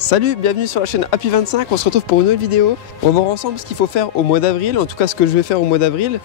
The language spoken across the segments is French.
Salut, bienvenue sur la chaîne Happy25, on se retrouve pour une nouvelle vidéo. On va voir ensemble ce qu'il faut faire au mois d'avril, en tout cas ce que je vais faire au mois d'avril.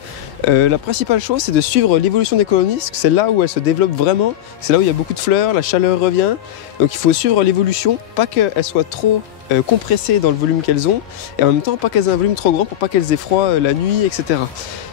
La principale chose c'est de suivre l'évolution des colonies, parce que c'est là où elles se développent vraiment, c'est là où il y a beaucoup de fleurs, la chaleur revient. Donc il faut suivre l'évolution, pas qu'elles soient trop compressées dans le volume qu'elles ont, et en même temps pas qu'elles aient un volume trop grand pour pas qu'elles aient froid la nuit, etc.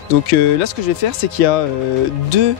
Donc là ce que je vais faire c'est qu'il y a deux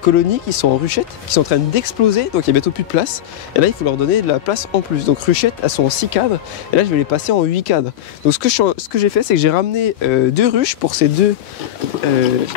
colonies qui sont en ruchette, qui sont en train d'exploser, donc il n'y a bientôt plus de place. Et là, il faut leur donner de la place en plus. Donc ruchettes, elles sont en 6 cadres, et là, je vais les passer en 8 cadres. Donc ce que j'ai fait, c'est que j'ai ramené deux ruches pour ces deux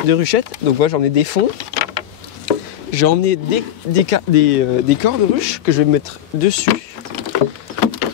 ruchettes. Donc voilà, j'ai emmené des fonds. J'ai emmené des corps de ruches que je vais mettre dessus.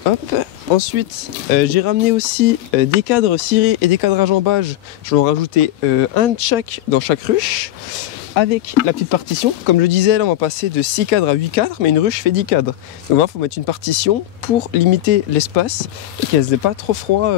Hop. Ensuite, j'ai ramené aussi des cadres cirés et des cadres à jambage. Je vais en rajouter un de chaque dans chaque ruche. Avec la petite partition, comme je disais, là on va passer de 6 cadres à 8 cadres, mais une ruche fait 10 cadres. Donc là, il faut mettre une partition pour limiter l'espace et qu'elle n'ait pas trop froid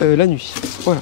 la nuit. Voilà.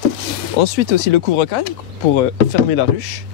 Ensuite aussi le couvre-cadre pour fermer la ruche.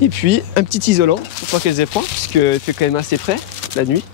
Et puis un petit isolant pour pas qu'elles aient froid, puisqu'il fait quand même assez frais la nuit.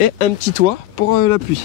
Et un petit toit pour la pluie.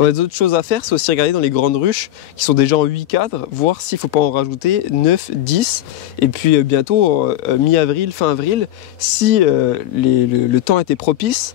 On a d'autres choses à faire, c'est aussi regarder dans les grandes ruches qui sont déjà en 8 cadres, voir s'il ne faut pas en rajouter 9, 10. Et puis bientôt, mi-avril, fin avril, si le temps était propice,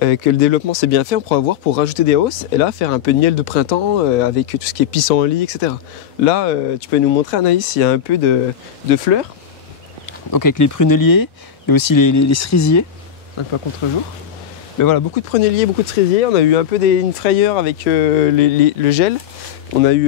que le développement s'est bien fait, on pourra voir pour rajouter des hausses et là faire un peu de miel de printemps avec tout ce qui est pissenlit, etc. Là, tu peux nous montrer, Anaïs, il y a un peu de fleurs, donc avec les prunelliers et aussi les cerisiers, un peu à contre-jour. Mais voilà, beaucoup de prunelliers, beaucoup de cerisiers. On a eu un peu une frayeur avec le gel. On a eu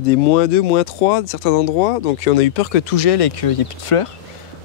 des -2, -3 de certains endroits. Donc on a eu peur que tout gèle et qu'il n'y ait plus de fleurs.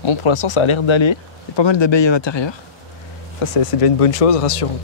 Bon, pour l'instant, ça a l'air d'aller. Il y a pas mal d'abeilles à l'intérieur. Ça, c'est déjà une bonne chose, rassurant.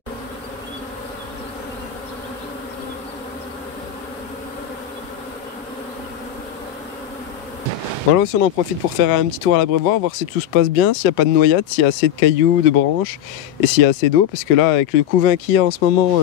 Voilà, aussi on en profite pour faire un petit tour à l'abreuvoir, voir si tout se passe bien, s'il n'y a pas de noyades, s'il y a assez de cailloux, de branches et s'il y a assez d'eau, parce que là avec le couvain qu'il y a en ce moment,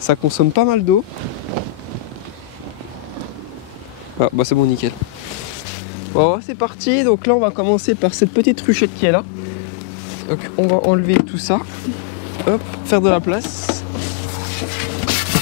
ça consomme pas mal d'eau. Ah bah c'est bon, nickel. Bon, c'est parti, donc là on va commencer par cette petite ruchette qui est là. Donc on va enlever tout ça, hop, faire de la place.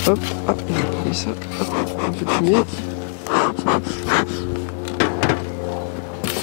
Hop, hop, on va enlever ça, hop, un peu de fumée.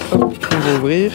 Hop, on va ouvrir.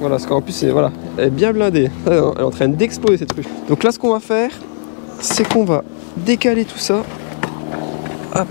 Voilà, parce qu'en plus, voilà, elle est bien blindée. Elle est en train d'exploser cette ruche. Donc là, ce qu'on va faire, c'est qu'on va décaler tout ça. Hop,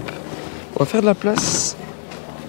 on va faire de la place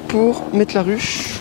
pour mettre la ruche.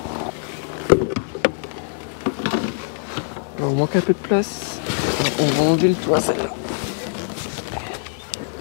Alors, on manque un peu de place. Alors, on va enlever le toit, celle-là.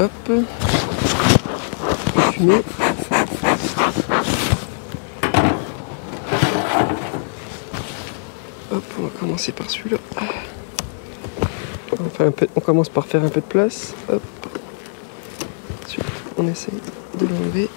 Hop. Fumée. Hop, on va commencer par celui-là. On commence par faire un peu de place. Hop. Ensuite, on essaye de l'enlever.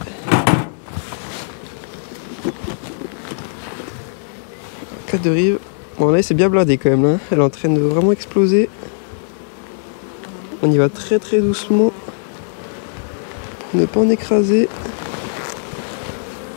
Cadre de rive. Bon, là, c'est bien blindé quand même. Là. Elle est en train de vraiment exploser. On y va très très doucement. Ne pas en écraser.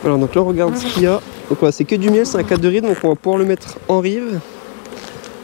Voilà, donc là on regarde ce qu'il y a. Donc voilà, c'est que du miel, c'est un cadre de rive, donc on va pouvoir le mettre en rive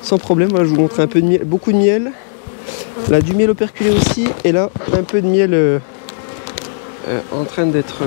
sans problème. Voilà, je vous montre un peu de miel, beaucoup de miel. Là du miel operculé aussi, et là un peu de miel en train d'être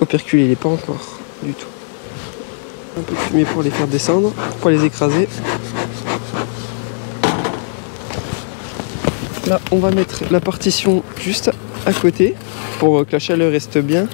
operculé, il n'est pas encore du tout. Un peu de fumée pour les faire descendre, pour les écraser. Là on va mettre la partition juste à côté pour que la chaleur reste bien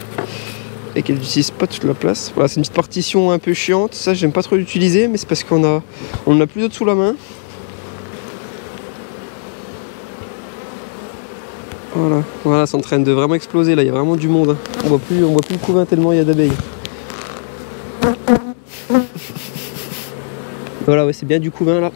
et qu'elle n'utilise pas toute la place. Voilà, c'est une petite partition un peu chiante, ça j'aime pas trop l'utiliser, mais c'est parce qu'on a plus d'eau sous la main. Voilà, c'est en train de vraiment exploser là, il y a vraiment du monde. On voit plus le couvain tellement il y a d'abeilles. Voilà, ouais, c'est bien du couvain là.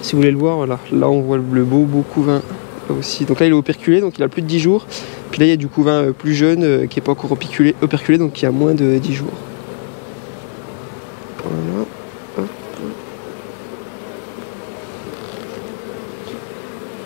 Si vous voulez le voir, voilà, là on voit le beau couvain. Aussi. Donc là il est operculé, donc il a plus de 10 jours. Puis là il y a du couvain plus jeune qui n'est pas encore operculé, donc qui a moins de 10 jours. Voilà. Hop.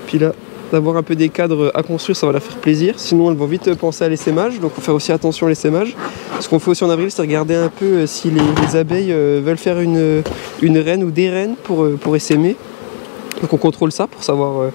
Puis là, d'avoir un peu des cadres à construire, ça va la faire plaisir. Sinon elles vont vite penser à l'essaimage, donc il faut faire aussi attention à l'essaimage. Ce qu'on fait aussi en avril, c'est regarder un peu si les abeilles veulent faire une reine ou des reines pour essaimer. Donc on contrôle ça pour savoir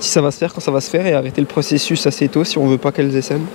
si ça va se faire, quand ça va se faire, et arrêter le processus assez tôt si on veut pas qu'elles essaiment.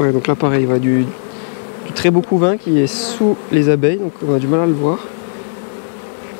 Ouais, donc là pareil, il y a du très beau couvain qui est sous les abeilles, donc on a du mal à le voir.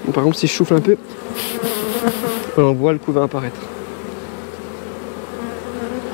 Donc, par exemple, si je souffle un peu, on voit le couvain apparaître.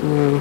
Voilà.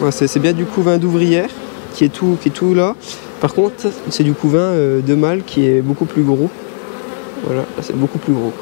Ouais, c'est bien du couvain d'ouvrière qui est tout là. Par contre, c'est du couvain de mâle qui est beaucoup plus gros. Voilà, là c'est beaucoup plus gros.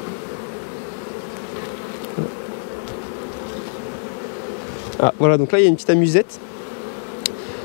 Ah, voilà, donc là il y a une petite amusette.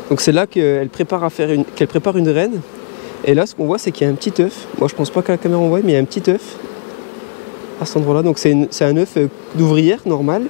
Donc c'est là qu'elle prépare une reine. Et là ce qu'on voit c'est qu'il y a un petit œuf. Moi je pense pas que la caméra en voit, mais il y a un petit œuf à cet endroit-là. Donc c'est un œuf d'ouvrière normal,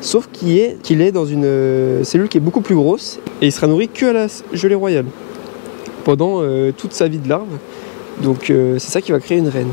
sauf qu'il est dans une cellule qui est beaucoup plus grosse et il sera nourri que à la gelée royale pendant toute sa vie de larve. Donc c'est ça qui va créer une reine.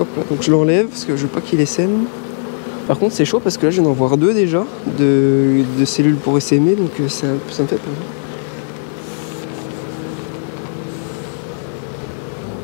Hop là, donc je l'enlève parce que je veux pas qu'il essaime. Par contre c'est chaud parce que là je viens d'en voir 2 déjà de cellules pour essaimer, donc ça me fait peur.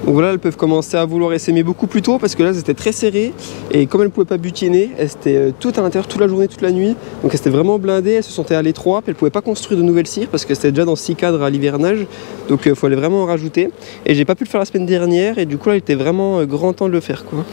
Donc voilà, elles peuvent commencer à vouloir essaimer beaucoup plus tôt parce que là c'était très serré et comme elles ne pouvaient pas butiner, elles étaient toutes à l'intérieur toute la journée, toute la nuit, donc elles étaient vraiment blindées, elles se sentaient à l'étroit, puis elles ne pouvaient pas construire de nouvelles cires parce que c'était déjà dans 6 cadres à l'hivernage, donc il fallait vraiment en rajouter. Et j'ai pas pu le faire la semaine dernière et du coup là il était vraiment grand temps de le faire quoi.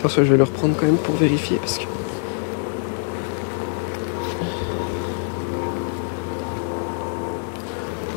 Parce que je vais le reprendre quand même pour vérifier parce que...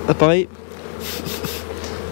Ah pareil.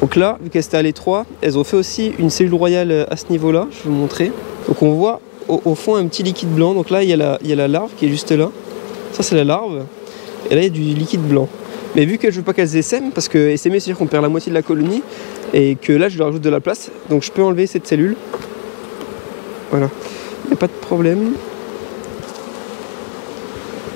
Donc là, vu qu'elles étaient à l'étroit, elles ont fait aussi une cellule royale à ce niveau-là, je vais vous montrer. Donc on voit au fond un petit liquide blanc, donc là il y a la larve qui est juste là. Ça c'est la larve, et là il y a du liquide blanc. Mais vu que je veux pas qu'elles essaiment, parce que essaimer c'est-à-dire qu'on perd la moitié de la colonie, et que là je leur ajoute de la place, donc je peux enlever cette cellule. Voilà, il n'y a pas de problème.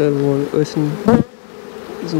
Là, bon, ouais, ils ont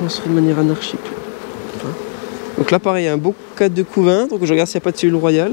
construit de manière anarchique. Enfin. Donc là pareil, il y a un beau cadre de couvain, donc je regarde s'il n'y a pas de cellule royale.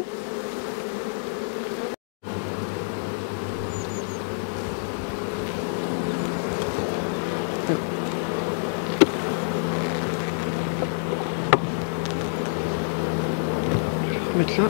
Mettre là.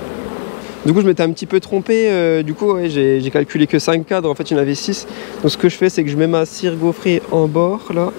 Du coup je m'étais un petit peu trompé, du coup ouais, j'ai calculé que 5 cadres, en fait il y en avait 6. Donc ce que je fais c'est que je mets ma cire gaufrée en bord là.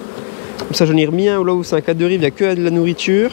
Comme ça j'en ai remis un là où c'est un cadre de rive, il n'y a que de la nourriture.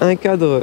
Un cadre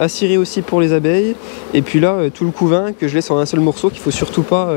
à cirer aussi pour les abeilles. Et puis là tout le couvain que je laisse en un seul morceau qu'il faut surtout pas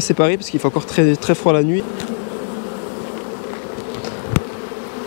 séparer parce qu'il fait encore très, très froid la nuit.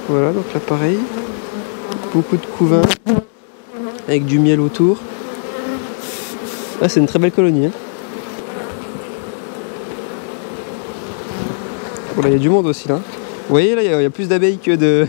Voilà, donc là pareil, beaucoup de couvain avec du miel autour. Ah, c'est une très belle colonie. Hein. Voilà, il y a du monde aussi là. Vous voyez là, il y a plus d'abeilles que de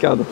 cadres.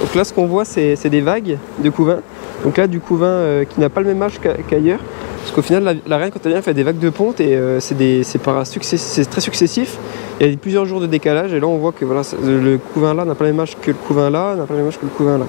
Donc là ce qu'on voit c'est des vagues de couvain. Donc là du couvain qui n'a pas le même âge qu'ailleurs. Parce qu'au final la reine quand elle vient elle fait des vagues de ponte et c'est très successif. Il y a plusieurs jours de décalage et là on voit que voilà, le couvain là n'a pas le même âge que le couvain là, n'a pas le même âge que le couvain là.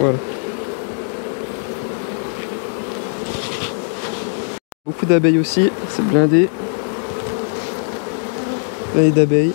Voilà. Beaucoup d'abeilles aussi, c'est blindé. Là il y a d'abeilles.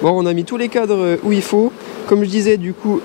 Bon, on a mis tous les cadres où il faut. Comme je disais, du coup,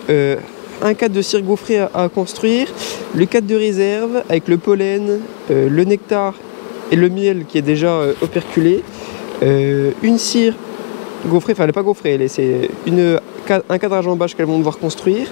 un cadre de cire gaufrée à construire, le cadre de réserve avec le pollen, le nectar et le miel qui est déjà operculé, une cire gaufrée, enfin elle n'est pas gaufrée, c'est un cadre à jambage qu'elles vont devoir construire.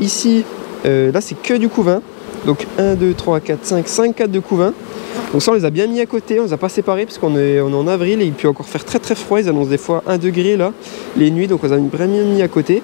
Ici, là c'est que du couvain, donc 1, 2, 3, 4, 5 cadres de couvain. Donc ça on les a bien mis à côté, on les a pas séparés parce qu'on est en avril et il peut encore faire très très froid, ils annoncent des fois 1 degré là, les nuits, donc on les a bien mis à côté.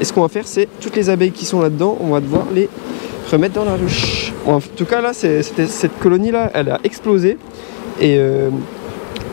Et ce qu'on va faire c'est, toutes les abeilles qui sont là-dedans, on va devoir les remettre dans la ruche. Bon, en tout cas là, cette colonie là, elle a explosé. Et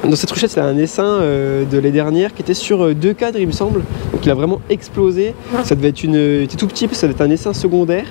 dans cette ruchette, c'est un essaim de l'année dernière qui était sur 2 cadres il me semble. Donc il a vraiment explosé. Ça devait être il était tout petit, ça devait être un essaim secondaire.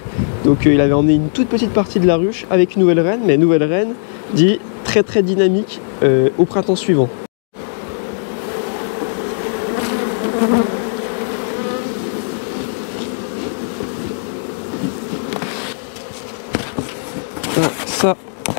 Donc il avait emmené une toute petite partie de la ruche avec une nouvelle reine, mais nouvelle reine dit très très dynamique au printemps suivant. Voilà, ça,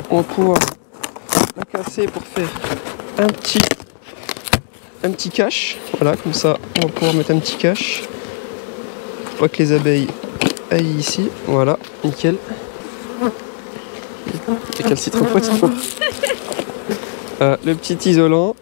on va pouvoir la casser pour faire un petit cache. Voilà, comme ça, on va pouvoir mettre un petit cache. Pour pas que les abeilles aillent ici. Voilà, nickel. Et qu'elle s'y trompe pas trop. Le petit isolant.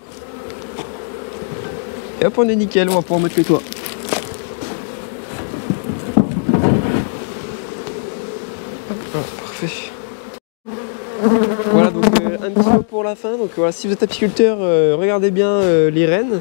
Et hop, on est nickel, on va pouvoir mettre le toit. Voilà, parfait. Voilà, donc un petit mot pour la fin. Donc voilà, si vous êtes apiculteur, regardez bien les reines,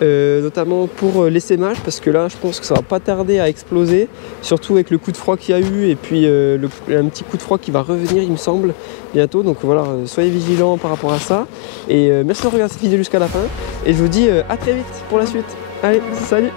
notamment pour l'essaimage, parce que là je pense que ça va pas tarder à exploser, surtout avec le coup de froid qu'il y a eu et puis un petit coup de froid qui va revenir il me semble bientôt. Donc voilà, soyez vigilants par rapport à ça. Et merci de regarder cette vidéo jusqu'à la fin et je vous dis à très vite pour la suite. Allez, salut!